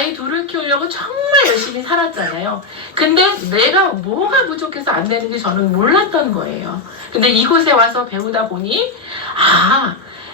아이 둘을 키우려고 정말 열심히 살았잖아요. 근데 내가 뭐가 부족해서 안 되는지 저는 몰랐던 거예요. 근데 이곳에 와서 배우다 보니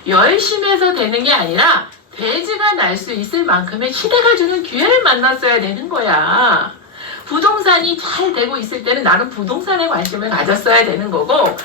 열심히 해서 되는 게 아니라 돼지가 날 수 있을 만큼의 시대가 주는 기회를 만났어야 되는 거야. 부동산이 잘 되고 있을 때는 나는 부동산에 관심을 가졌어야 되는 거고,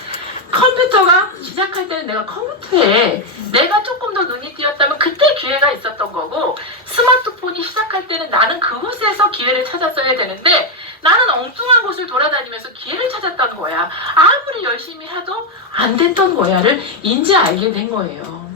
컴퓨터가 시작할 때는 내가 컴퓨터에 내가 조금 더 눈이 띄었다면 그때 기회가 있었던 거고, 스마트폰이 시작할 때는 나는 그곳에서 기회를 찾았어야 되는데 나는 엉뚱한 곳을 돌아다니면서 기회를 찾았던 거야. 아무리 열심히 해도 안 됐던 거야를 이제 알게 된 거예요.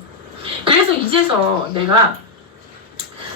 그래서 이제서 내가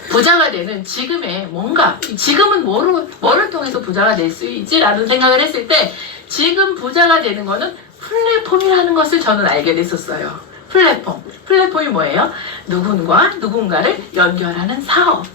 부자가 되는 지금의 뭔가, 지금은 뭐를 통해서 부자가 될 수 있지라는 생각을 했을 때, 지금 부자가 되는 거는 플랫폼이라는 것을 저는 알게 됐었어요. 플랫폼이 뭐예요? 누군가를 연결하는 사업.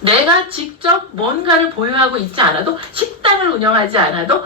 내가 직접 뭔가를 보유하고 있지 않아도, 식당을 운영하지 않아도,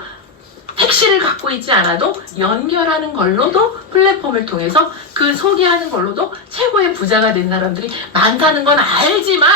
택시를 갖고 있지 않아도 연결하는 걸로도, 플랫폼을 통해서 그 소개하는 걸로도 최고의 부자가 된 사람들이 많다는 건 알지만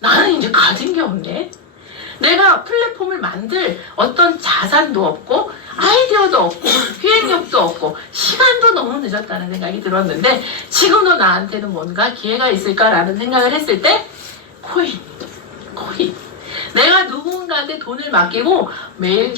나는 이제 가진 게 없네. 내가 플랫폼을 만들 어떤 자산도 없고 아이디어도 없고 기획력도 없고 시간도 너무 늦었다는 생각이 들었는데, 지금도 나한테는 뭔가 기회가 있을까라는 생각을 했을 때 코인. 내가 누군가한테 돈을 맡기고 매일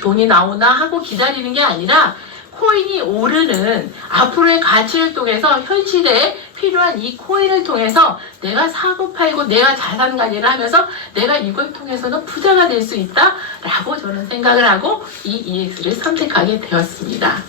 돈이 나오나 하고 기다리는 게 아니라, 코인이 오르는 앞으로의 가치를 통해서 현 시대에 필요한 이 코인을 통해서 내가 사고 팔고 내가 자산 관리를 하면서 내가 이걸 통해서는 부자가 될 수 있다라고 저는 생각을 하고 이 EX를 선택하게 되었습니다.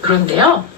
그런데요,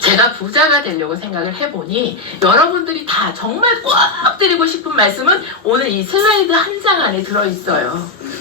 제가 부자가 되려고 생각을 해보니 여러분들이 다 정말 꼭 드리고 싶은 말씀은 오늘 이 슬라이드 한 장 안에 들어있어요.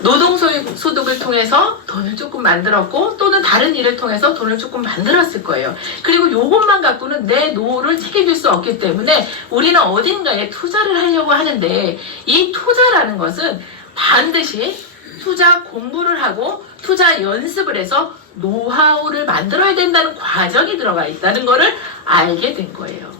노동소득을 통해서 돈을 조금 만들었고, 또는 다른 일을 통해서 돈을 조금 만들었을 거예요. 그리고 요것만 갖고는 내 노후를 책임질 수 없기 때문에 우리는 어딘가에 투자를 하려고 하는데, 이 투자라는 것은 반드시 투자 공부를 하고 투자 연습을 해서 노하우를 만들어야 된다는 과정이 들어가 있다는 거를 알게 된 거예요.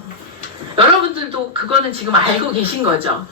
여러분들도 그거는 지금 알고 계신 거죠.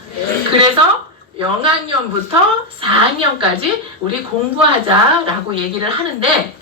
그래서 0학년부터 4학년까지 우리 공부하자라고 얘기를 하는데,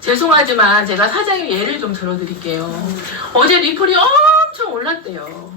죄송하지만 제가 사장님 예를 좀 들어드릴게요. 어제 리플이 엄청 올랐대요.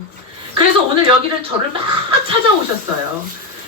그래서 오늘 여기를 저를 막 찾아오셨어요.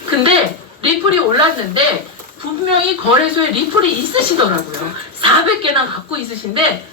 근데 리플이 올랐는데 분명히 거래소에 리플이 있으시더라고요. 400개나 갖고 있으신데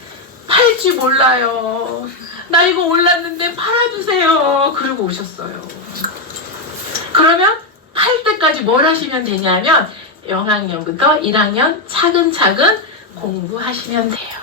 팔지 몰라요. 나 이거 올랐는데 팔아주세요. 그러고 오셨어요. 그러면 팔 때까지 뭘 하시면 되냐면 0학년부터 1학년 차근차근 공부하시면 돼요.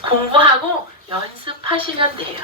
공부하고 연습하시면 돼요.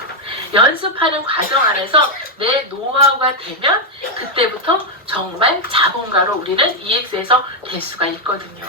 연습하는 과정 안에서 내 노하우가 되면 그때부터 정말 자본가로 우리는 EX에서 될 수가 있거든요.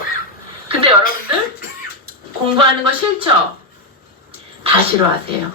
근데 여러분들 공부하는 거 싫죠? 다 싫어하세요.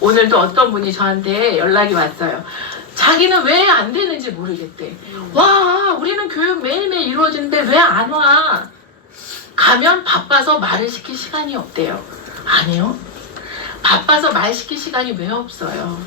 오늘도 어떤 분이 저한테 연락이 왔어요. 자기는 왜 안 되는지 모르겠대. 와, 우리는 교육 매일매일 이루어지는데 왜 안 와? 가면 바빠서 말을 시킬 시간이 없대요. 아니요. 바빠서 말 시킬 시간이 왜 없어요?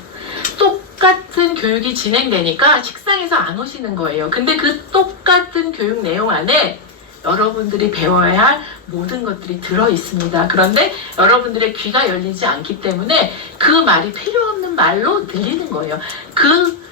똑같은 교육이 진행되니까 식상에서 안 오시는 거예요. 근데 그 똑같은 교육 내용 안에 여러분들이 배워야 할 모든 것들이 들어있습니다. 그런데 여러분들의 귀가 열리지 않기 때문에 그 말이 필요 없는 말로 들리는 거예요. 그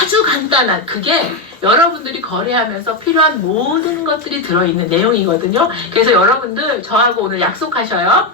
아주 간단한 그게 여러분들이 거래하면서 필요한 모든 것들이 들어있는 내용이거든요. 그래서 여러분들 저하고 오늘 약속하셔요.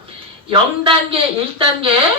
0단계, 1단계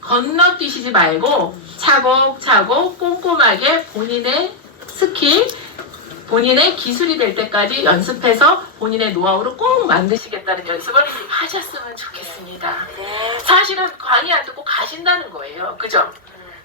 건너뛰시지 말고 차곡차곡 꼼꼼하게 본인의 스킬, 본인의 기술이 될 때까지 연습해서 본인의 노하우를 꼭 만드시겠다는 연습을 하셨으면 좋겠습니다. 사실은 강의 안 듣고 가신다는 거예요. 그죠?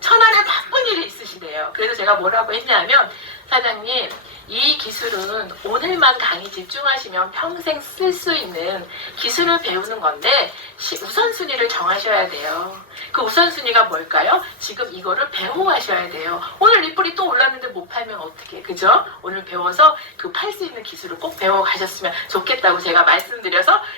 천안에 바쁜 일이 있으시대요. 그래서 제가 뭐라고 했냐면, 사장님, 이 기술은 오늘만 강의 집중하시면 평생 쓸 수 있는 기술을 배우는 건데 우선순위를 정하셔야 돼요. 그 우선순위가 뭘까요? 지금 이거를 배워가셔야 돼요. 오늘 리플이 또 올랐는데 못 팔면 어떡해, 그죠? 오늘 배워서 그 팔 수 있는 기술을 꼭 배워가셨으면 좋겠다고 제가 말씀드려서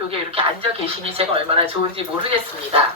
여기 이렇게 앉아 계시니 제가 얼마나 좋은지 모르겠습니다.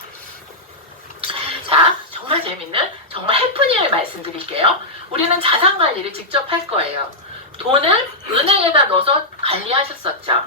자, 정말 정말 재밌는 정말 해프닝을 말씀드릴게요. 우리는 자산 관리를 직접 할 거예요. 돈을 은행에다 넣어서 관리하셨었죠.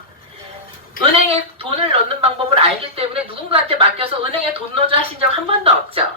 은행에 돈을 넣는 방법을 알기 때문에 누군가한테 맡겨서 은행에 돈 넣어줘 하신 적 한 번도 없죠.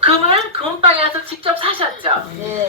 금을 금은방에 가서 직접 사셨죠.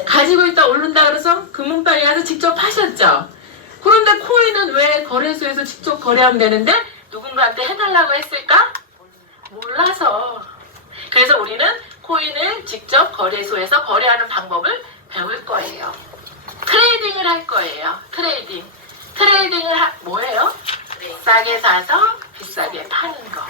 가지고 있다 오른다 그래서 금은방에 가서 직접 파셨죠. 그런데 코인은 왜 거래소에서 직접 거래하면 되는데 누군가한테 해달라고 했을까? 몰라서. 그래서 우리는 코인을 직접 거래소에서 거래하는 방법을 배울 거예요. 트레이딩을 할 거예요. 트레이딩을 뭐예요? 싸게 사서 비싸게 파는 거.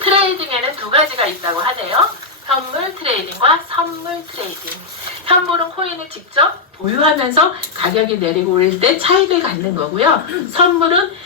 트레이딩에는 두 가지가 있다고 하네요. 현물 트레이딩과 선물 트레이딩. 현물은 코인을 직접 보유하면서 가격이 내리고 오를 때 차익을 갖는 거고요. 선물은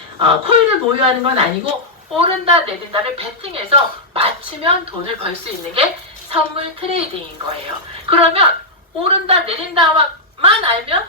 코인을 보유하는 건 아니고 오른다 내린다를 베팅해서 맞추면 돈을 벌 수 있는 게 선물 트레이딩인 거예요. 그러면 오른다 내린다만 알면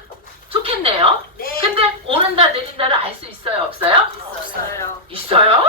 좋겠네요. 네. 근데 오른다 내린다를 알 수 있어요? 없어요? 없어요. 있어요?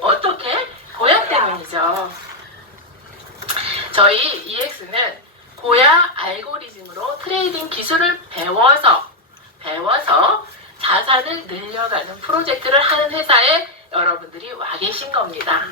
어떻게? 고야 때문이죠. 저희 EX는 고야 알고리즘으로 트레이딩 기술을 배워서 자산을 늘려가는 프로젝트를 하는 회사에 여러분들이 와 계신 겁니다.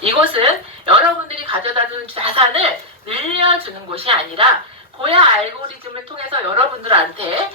이곳은 여러분들이 가져다 준 자산을 늘려주는 곳이 아니라 고야 알고리즘을 통해서 여러분들한테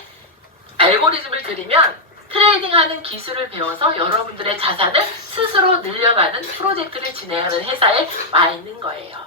알고리즘을 드리면 트레이딩하는 기술을 배워서 여러분들의 자산을 스스로 늘려가는 프로젝트를 진행하는 회사에 와 있는 거예요.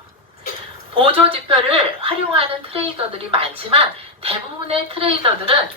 보조지표를 활용하는 트레이더들이 많지만 대부분의 트레이더들은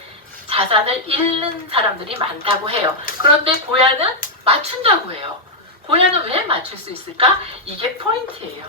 자산을 잃는 사람들이 많다고 해요. 그런데 고야는 맞춘다고 해요. 고야는 왜 맞출 수 있을까? 이게 포인트예요.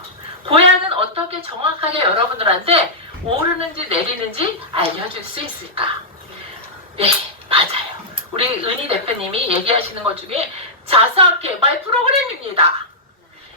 고야는 어떻게 정확하게 여러분들한테 오르는지 내리는지 알려줄 수 있을까? 네, 맞아요. 우리 은희 대표님이 얘기하시는 것 중에 자사 개발 프로그램입니다.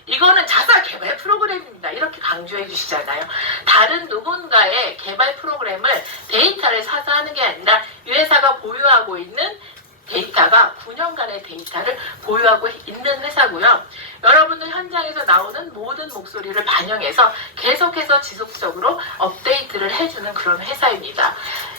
이거는 자사 개발 프로그램입니다. 이렇게 강조해 주시잖아요. 다른 누군가의 개발 프로그램을 데이터를 사서 하는 게 아니라 이 회사가 보유하고 있는 데이터가 9년간의 데이터를 보유하고 있는 회사고요. 여러분들 현장에서 나오는 모든 목소리를 반영해서 계속해서 지속적으로 업데이트를 해주는 그런 회사입니다.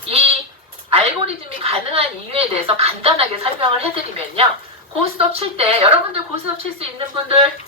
이 알고리즘이 가능한 이유에 대해서 간단하게 설명을 해드리면요. 고스톱 칠 때 여러분들 고스톱 칠 수 있는 분들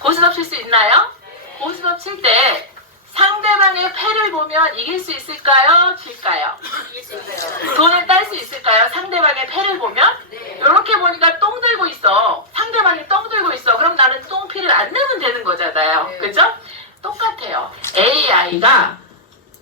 고스톱 칠 수 있나요? 고스톱 칠 때 상대방의 패를 보면 이길 수 있을까요? 질까요? 돈을 딸 수 있을까요? 상대방의 패를 보면? 이렇게 보니까 똥 들고 있어. 상대방이 똥 들고 있어. 그럼 나는 똥피를 안 내면 되는 거잖아요. 그죠? 똑같아요. AI가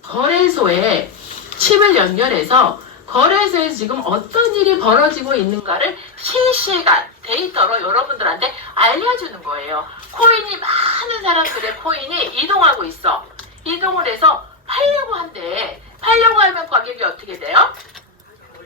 거래소에 칩을 연결해서 거래소에서 지금 어떤 일이 벌어지고 있는가를 실시간 데이터로 여러분들한테 알려주는 거예요. 코인이 많은 사람들의 코인이 이동하고 있어. 이동을 해서 팔려고 한대. 팔려고 하면 가격이 어떻게 돼요?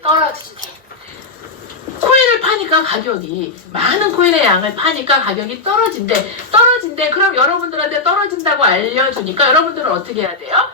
떨어지지. 코인을 파니까 가격이 많은 코인의 양을 파니까 가격이 떨어진대. 그럼 여러분들한테 떨어진다고 알려주니까 여러분들은 어떻게 해야 돼요?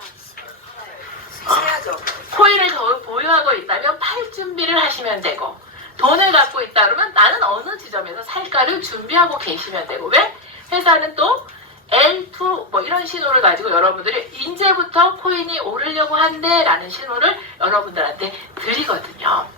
사야죠. 코인을 더 보유하고 있다면 팔 준비를 하시면 되고 돈을 갖고 있다 그러면 나는 어느 지점에서 살까를 준비하고 계시면 되고 왜? 회사는 또 L2 뭐 이런 신호를 가지고 여러분들이 이제부터 코인이 오르려고 한대 라는 신호를 여러분들한테 드리거든요.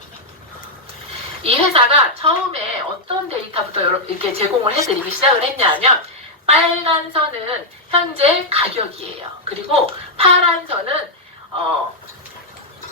이 회사가 처음에 어떤 데이터부터 이렇게 제공을 해드리기 시작을 했냐면 빨간 선은 현재 가격이에요. 그리고 파란 선은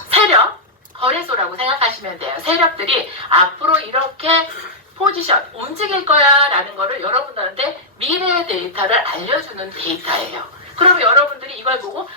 세력, 거래소라고 생각하시면 돼요. 세력들이 앞으로 이렇게 포지션, 움직일 거야 라는 거를 여러분들한테 미래의 데이터를 알려주는 데이터예요. 그러면 여러분들이 이걸 보고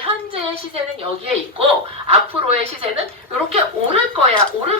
현재의 시세는 여기에 있고 앞으로의 시세는 이렇게 오를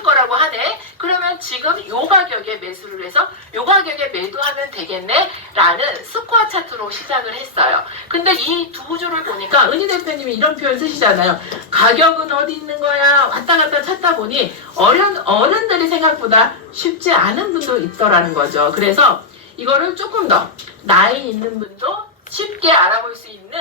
거라고 하네. 그러면 지금 요 가격에 매수를 해서 요 가격에 매도하면 되겠네 라는 스코어 차트로 시작을 했어요. 근데 이 두 줄을 보니까 은희 대표님이 이런 표현 쓰시잖아요. 가격은 어디 있는 거야 왔다 갔다 찾다 보니 어른들이 생각보다 쉽지 않은 분도 있더라는 거죠. 그래서 이거를 조금 더 나이 있는 분도 쉽게 알아볼 수 있는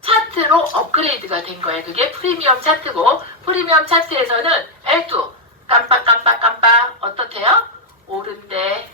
차트로 업그레이드가 된 거예요. 그게 프리미엄 차트고 프리미엄 차트에서는 L2 깜빡 어떻대요? 오른데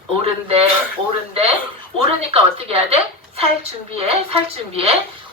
오르니까 어떻게 해야 돼? 살 준비해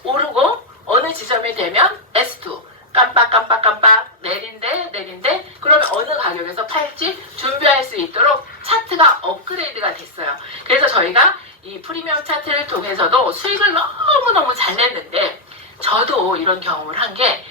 오르고 어느 지점에 되면 S2 깜빡 내린대 그러면 어느 가격에서 팔지 준비할 수 있도록 차트가 업그레이드가 됐어요. 그래서 저희가 이 프리미엄 차트를 통해서도 수익을 너무너무 잘 냈는데 저도 이런 경험을 한 게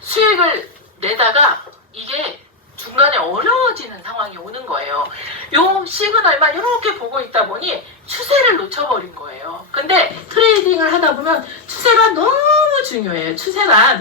수익을 내다가 이게 중간에 어려워지는 상황이 오는 거예요. 요 시그널만 이렇게 보고 있다 보니 추세를 놓쳐버린 거예요. 근데 트레이딩을 하다 보면 추세가 너무 중요해요. 추세가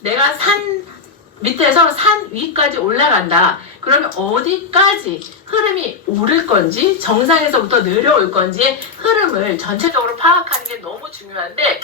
내가 산 밑에서 산 위까지 올라간다. 그러면 어디까지 흐름이 오를 건지 정상에서부터 내려올 건지 흐름을 전체적으로 파악하는 게 너무 중요한데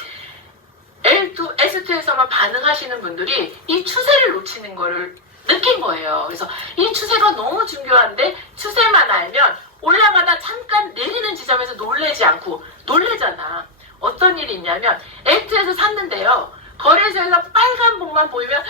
L2, S2에서만 반응하시는 분들이 이 추세를 놓치는 거를 느낀 거예요. 그래서 이 추세가 너무 중요한데 추세만 알면 올라가다 잠깐 내리는 지점에서 놀래지 않고 놀래잖아. 어떤 일이 있냐면 L2에서 샀는데요. 거래소에서 빨간 봉만 보이면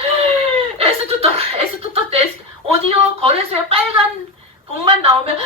S2 떴다, S2 떴다, S2 어디요? 거래소에 빨간 봉만 나오면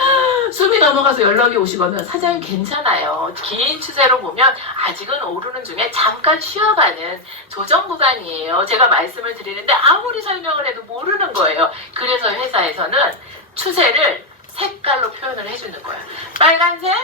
숨이 넘어가서 연락이 오시거든. 사장님 괜찮아요. 긴 추세로 보면 아직은 오르는 중에 잠깐 쉬어가는 조정 구간이에요. 제가 말씀을 드리는데 아무리 설명을 해도 모르는 거예요. 그래서 회사에서는 추세를 색깔로 표현을 해주는 거예요. 빨간색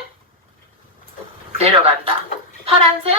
내려간다. 파란색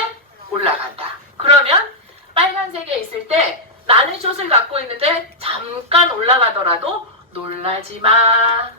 올라간다. 그러면 빨간색에 있을 때 나는 숏을 갖고 있는데 잠깐 올라가더라도 놀라지 마.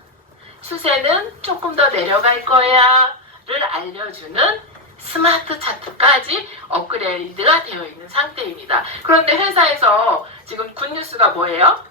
추세는 조금 더 내려갈 거야를 알려주는 스마트 차트까지 업그레이드가 되어 있는 상태입니다. 그런데 회사에서 지금 굿뉴스가 뭐예요?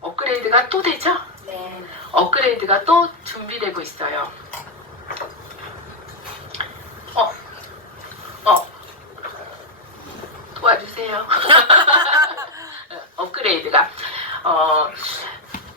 업그레이드가 또 되죠? 네. 업그레이드가 또 준비되고 있어요. 도와주세요. 업그레이드가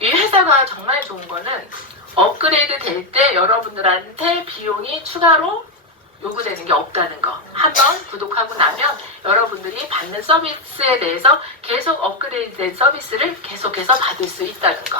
이 회사가 정말 좋은 거는 업그레이드 될 때 여러분들한테 비용이 추가로 요구되는 게 없다는 거. 한번 구독하고 나면 여러분들이 받는 서비스에 대해서 계속 업그레이드된 서비스를 계속해서 받을 수 있다는 거.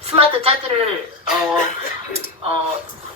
스마트 차트를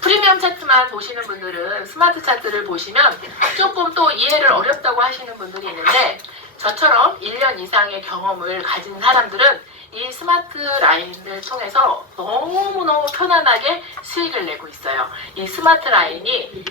프리미엄 차트만 보시는 분들은 스마트 차트를 보시면 조금 또 이해를 어렵다고 하시는 분들이 있는데 저처럼 1년 이상의 경험을 가진 사람들은 이 스마트 라인을 통해서 너무너무 편안하게 수익을 내고 있어요. 이 스마트 라인이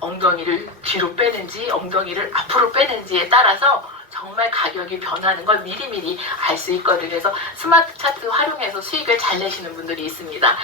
엉덩이를 뒤로 빼는지 엉덩이를 앞으로 빼는지에 따라서 정말 가격이 변하는 걸 미리미리 알 수 있거든요. 그래서 스마트 차트 활용해서 수익을 잘 내시는 분들이 있습니다.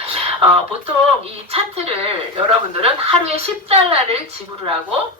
보통 이 차트를 여러분들은 하루에 10달러를 지불을 하고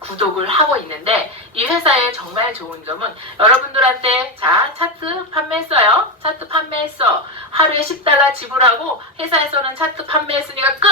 구독을 하고 있는데 이 회사의 정말 좋은 점은 여러분들한테 자 차트 판매했어요. 차트 판매했어. 하루에 10달러 지불하고 회사에서는 차트 판매했으니까 끝!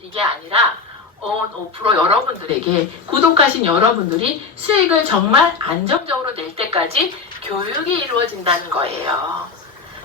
이게 아니라 온 5% 여러분들에게 구독하신 여러분들이 수익을 정말 안정적으로 낼 때까지 교육이 이루어진다는 거예요.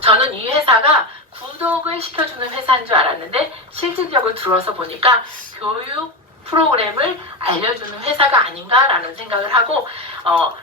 저는 이 회사가 구독을 시켜주는 회사인 줄 알았는데 실질적으로 들어서 보니까 교육 프로그램을 알려주는 회사가 아닌가라는 생각을 하고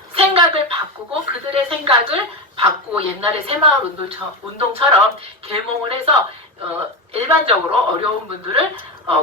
생각을 바꾸고 그들의 생각을 바꾸고 옛날에 새마을 운동처럼 계몽을 해서 일반적으로 어려운 분들을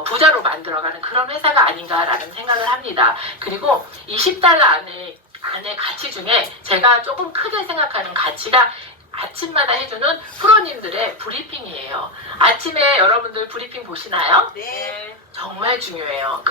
부자로 만들어가는 그런 회사가 아닌가라는 생각을 합니다. 그리고 이 10달러 안에 가치 중에 제가 조금 크게 생각하는 가치가 아침마다 해주는 프로님들의 브리핑이에요. 아침에 여러분들 브리핑 보시나요? 네. 정말 중요해요.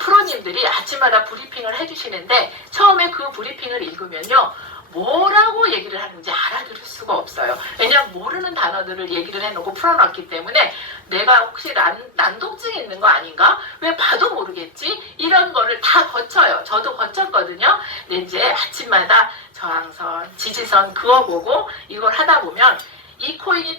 프로님들이 아침마다 브리핑을 해주시는데 처음에 그 브리핑을 읽으면요. 뭐라고 얘기를 하는지 알아들을 수가 없어요. 왜냐하면 모르는 단어들을 얘기를 해놓고 풀어놨기 때문에 내가 혹시 난독증이 있는 거 아닌가? 왜 봐도 모르겠지? 이런 거를 다 거쳐요. 저도 거쳤거든요. 근데 이제 아침마다 저항선, 지지선 그어보고 이걸 하다 보면 이 코인이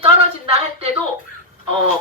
떨어진다 할 때도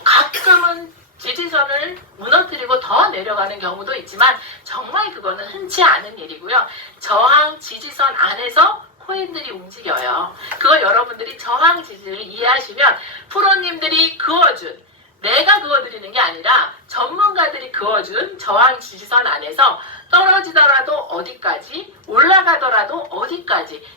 가끔은 지지선을 무너뜨리고 더 내려가는 경우도 있지만 정말 그거는 흔치 않은 일이고요. 저항 지지선 안에서 코인들이 움직여요. 그걸 여러분들이 저항 지지를 이해하시면 프로님들이 그어준 내가 그어드리는 게 아니라 전문가들이 그어준 저항 지지선 안에서 떨어지더라도 어디까지, 올라가더라도 어디까지,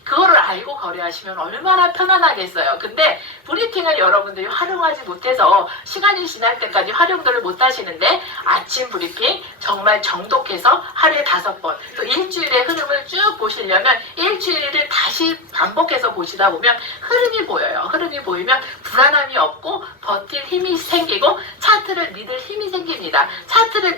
그거를 알고 거래하시면 얼마나 편안하겠어요. 근데 브리핑을 여러분들이 활용하지 못해서 시간이 지날 때까지 활용들을 못 하시는데, 아침 브리핑 정말 정독해서 하루에 5번, 또 일주일의 흐름을 쭉 보시려면 일주일을 다시 반복해서 보시다 보면 흐름이 보여요. 흐름이 보이면 불안함이 없고 버틸 힘이 생기고 차트를 믿을 힘이 생깁니다. 차트를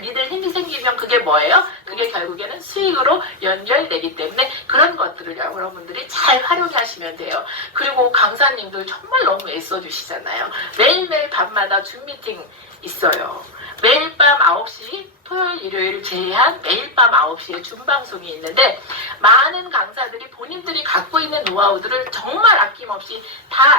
믿을 힘이 생기면 그게 뭐예요? 그게 결국에는 수익으로 연결되기 때문에 그런 것들을 여러분들이 잘 활용하시면 돼요. 그리고 강사님들 정말 너무 애써주시잖아요. 매일매일 밤마다 줌 미팅 있어요. 매일 밤 9시, 토요일, 일요일 제한 매일 밤 9시에 줌 방송이 있는데, 많은 강사들이 본인들이 갖고 있는 노하우들을 정말 아낌없이 다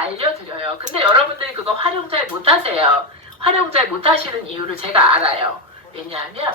알려드려요. 근데 여러분들이 그거 활용 잘 못하세요. 활용 잘 못하시는 이유를 제가 알아요. 왜냐하면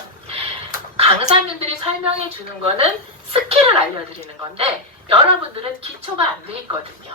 강사님들이 설명해 주는 거는 스킬을 알려드리는 건데, 여러분들은 기초가 안 돼 있거든요.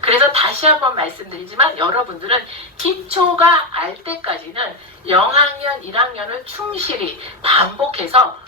그래서 다시 한번 말씀드리지만, 여러분들은 기초가 알 때까지는 0학년, 1학년을 충실히 반복해서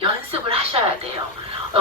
연습을 하셔야 돼요.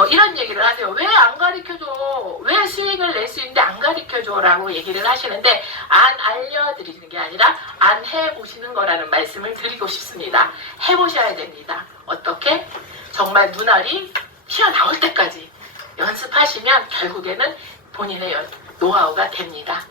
이런 얘기를 하세요. 왜 안 가르쳐줘? 왜 수익을 낼 수 있는데 안 가르쳐줘? 라고 얘기를 하시는데, 안 알려드리는 게 아니라 안 해보시는 거라는 말씀을 드리고 싶습니다. 해보셔야 됩니다. 어떻게? 정말 눈알이 튀어나올 때까지 연습하시면 결국에는 본인의 노하우가 됩니다.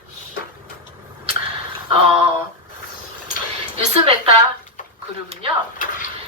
뉴스메타 그룹은요,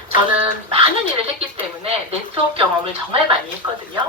저는 많은 일을 했기 때문에 네트워크 경험을 정말 많이 했거든요.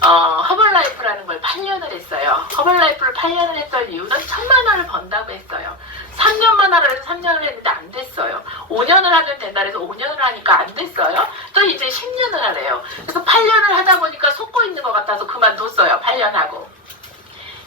허벌라이프라는 걸 8년을 했어요. 허벌라이프를 8년을 했던 이유는 1000만 원을 번다고 했어요. 3년만 하라 해서 3년을 했는데 안 됐어요. 5년을 하면 된다 해서 5년을 하니까 안 됐어요. 또 이제 10년을 하래요. 그래서 8년을 하다 보니까 속고 있는 것 같아서 그만뒀어요. 8년 하고.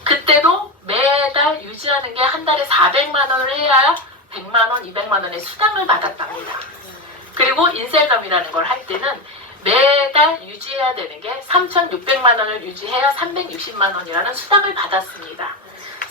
그때도 매달 유지하는 게 한 달에 400만 원을 해야 100만 원, 200만 원의 수당을 받았답니다. 그리고 인셀덤이라는 걸 할 때는 매달 유지해야 되는 게 3,600만 원을 유지해야 360만 원이라는 수당을 받았습니다.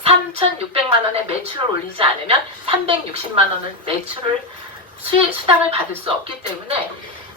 3,600만 원의 매출을 올리지 않으면 360만 원을 수당을 받을 수 없기 때문에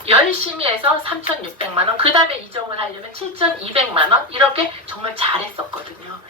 열심히 해서 3,600만 원, 그 다음에 이점을 하려면 7,200만 원, 이렇게 정말 잘했었거든요.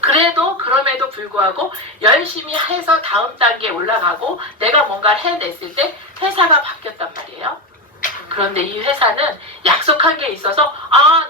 그럼에도 불구하고 열심히 해서 다음 단계에 올라가고 내가 뭔가를 해냈을 때 회사가 바뀌었단 말이에요. 그런데 이 회사는 약속한 게 있어서,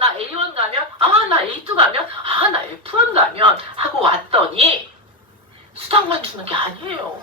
나 A1 가면, 나 A2 가면, 나 F1 가면 하고 왔더니 수당만 주는 게 아니에요.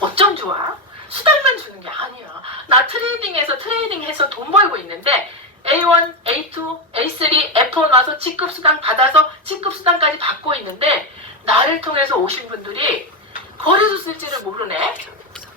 어쩜 좋아? 수당만 주는 게 아니야. 나 트레이딩해서 돈 벌고 있는데 A1, A2, A3, F1 와서 G급 수당 받아서 G급 수당까지 받고 있는데, 나를 통해서 오신 분들이 거래소 쓸지를 모르네.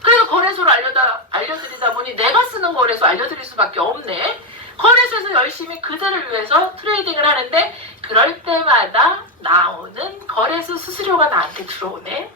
그래서 거래소를 알려드리다 보니 내가 쓰는 거래소 알려드릴 수밖에 없네. 거래소에서 열심히 그들을 위해서 트레이딩을 하는데, 그럴 때마다 나오는 거래소 수수료가 나한테 들어오네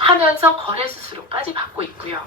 하면서 거래 수수료까지 받고 있고요.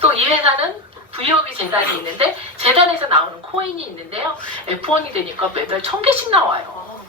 또 이 회사는 VOB 재단이 있는데, 재단에서 나오는 코인이 있는데요, F1이 되니까 매달 1000개씩 나와요.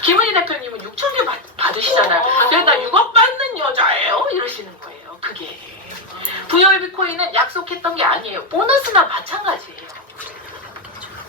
김은희 대표님은 6000개 받으시잖아요. 그래서 나 6억 받는 여자예요 이러시는 거예요. 그게 VOB 코인은 약속했던 게 아니에요. 보너스나 마찬가지예요.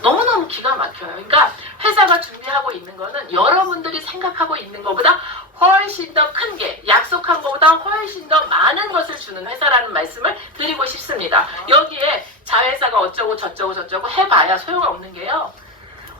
너무너무 기가 막혀요. 그러니까 회사가 준비하고 있는 거는 여러분들이 생각하고 있는 것보다 훨씬 더 큰 게, 약속한 것보다 훨씬 더 많은 것을 주는 회사라는 말씀을 드리고 싶습니다. 여기에 자회사가 어쩌고 저쩌고 해봐야 소용없는 게요,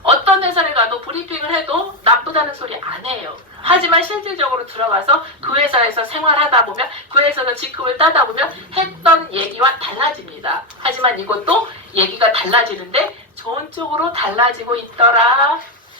어떤 회사를 가도 브리핑을 해도 나쁘다는 소리 안 해요. 하지만 실질적으로 들어가서 그 회사에서 생활하다 보면, 그 회사에서 직급을 따다 보면 했던 얘기와 달라집니다. 하지만 이것도 얘기가 달라지는데 좋은 쪽으로 달라지고 있더라.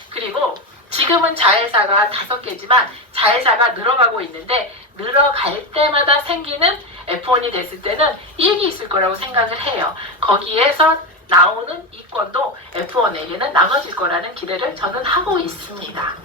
그리고 지금은 자회사가 5개지만 자회사가 늘어가고 있는데, 늘어갈 때마다 생기는 F1이 됐을 때는 이익이 있을 거라고 생각을 해요. 거기에서 나오는 이권도 F1에게는 나눠질 거라는 기대를 저는 하고 있습니다.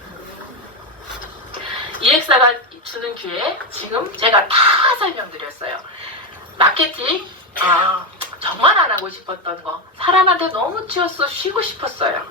EX가 주는 기회, 지금 제가 다 설명드렸어요. 마케팅, 정말 안 하고 싶었던 거, 사람한테 너무 치여서 쉬고 싶었어요.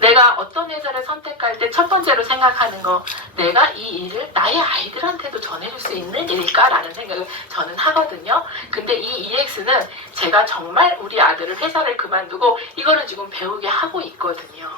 내가 어떤 회사를 선택할 때 첫 번째로 생각하는 거, 내가 이 일을 나의 아이들한테도 전해줄 수 있는 일일까라는 생각을 저는 하거든요. 근데 이 EX는 제가 정말 우리 아들을 회사를 그만두고 이거를 지금 배우게 하고 있거든요.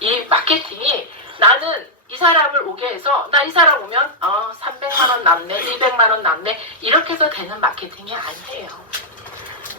이 마케팅이 나는 이 사람을 오게 해서 나 이 사람 오면 300만 원 남네, 200만 원 남네 이렇게 해서 되는 마케팅이 아니에요.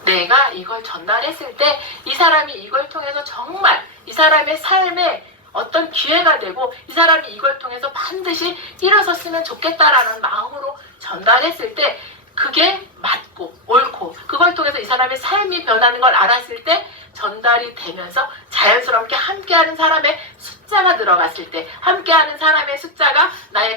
내가 이걸 전달했을 때 이 사람이 이걸 통해서 정말 이 사람의 삶에 어떤 기회가 되고 이 사람이 이걸 통해서 반드시 일어섰으면 좋겠다라는 마음으로 전달했을 때 그게 맞고 옳고 그걸 통해서 이 사람의 삶이 변하는 걸 알았을 때 전달이 되면서 자연스럽게 함께하는 사람의 숫자가 들어갔을 때 함께하는 사람의 숫자가 나의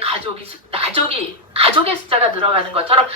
가족의 숫자가 늘어가는 것처럼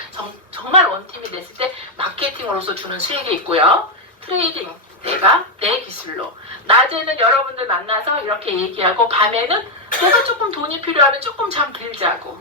정말 원팀이 됐을 때 마케팅으로서 주는 수익이 있고요. 트레이딩, 내가 내 기술로 낮에는 여러분들 만나서 이렇게 얘기하고 밤에는 내가 조금 돈이 필요하면 조금 잠들자고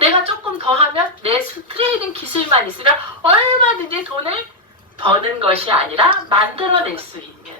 내가 조금 더 하면 내 트레이딩 기술만 있으면 얼마든지 돈을 버는 것이 아니라 만들어낼 수 있는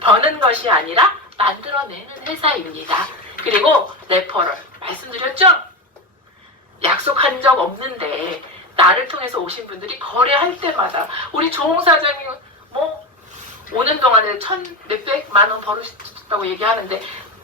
버는 것이 아니라 만들어내는 회사입니다. 그리고 레퍼럴 말씀드렸죠? 약속한 적 없는데 나를 통해서 오신 분들이 거래할 때마다 우리 조홍 사장이 뭐 5년 동안에 1,몇백만 원 벌으셨다고 얘기하는데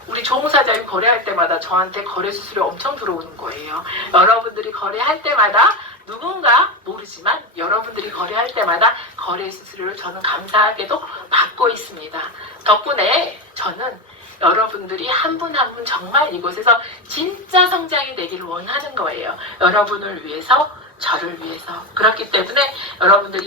우리 조홍 사장이 거래할 때마다 저한테 거래 수수료 엄청 들어오는 거예요. 여러분들이 거래할 때마다 누군가 모르지만 여러분들이 거래할 때마다 거래 수수료를 저는 감사하게도 받고 있습니다. 덕분에 저는 여러분들이 한 분 한 분 정말 이곳에서 진짜 성장이 되기를 원하는 거예요. 여러분을 위해서 저를 위해서. 그렇기 때문에 여러분들이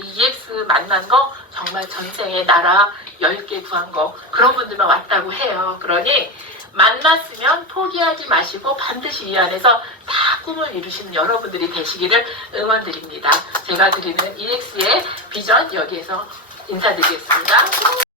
EX 만난 거 정말 전생에 나라 10개 구한 거 그런 분들만 왔다고 해요. 그러니 만났으면 포기하지 마시고 반드시 이 안에서 다 꿈을 이루시는 여러분들이 되시기를 응원드립니다. 제가 드리는 EX의 비전 여기에서 인사드리겠습니다.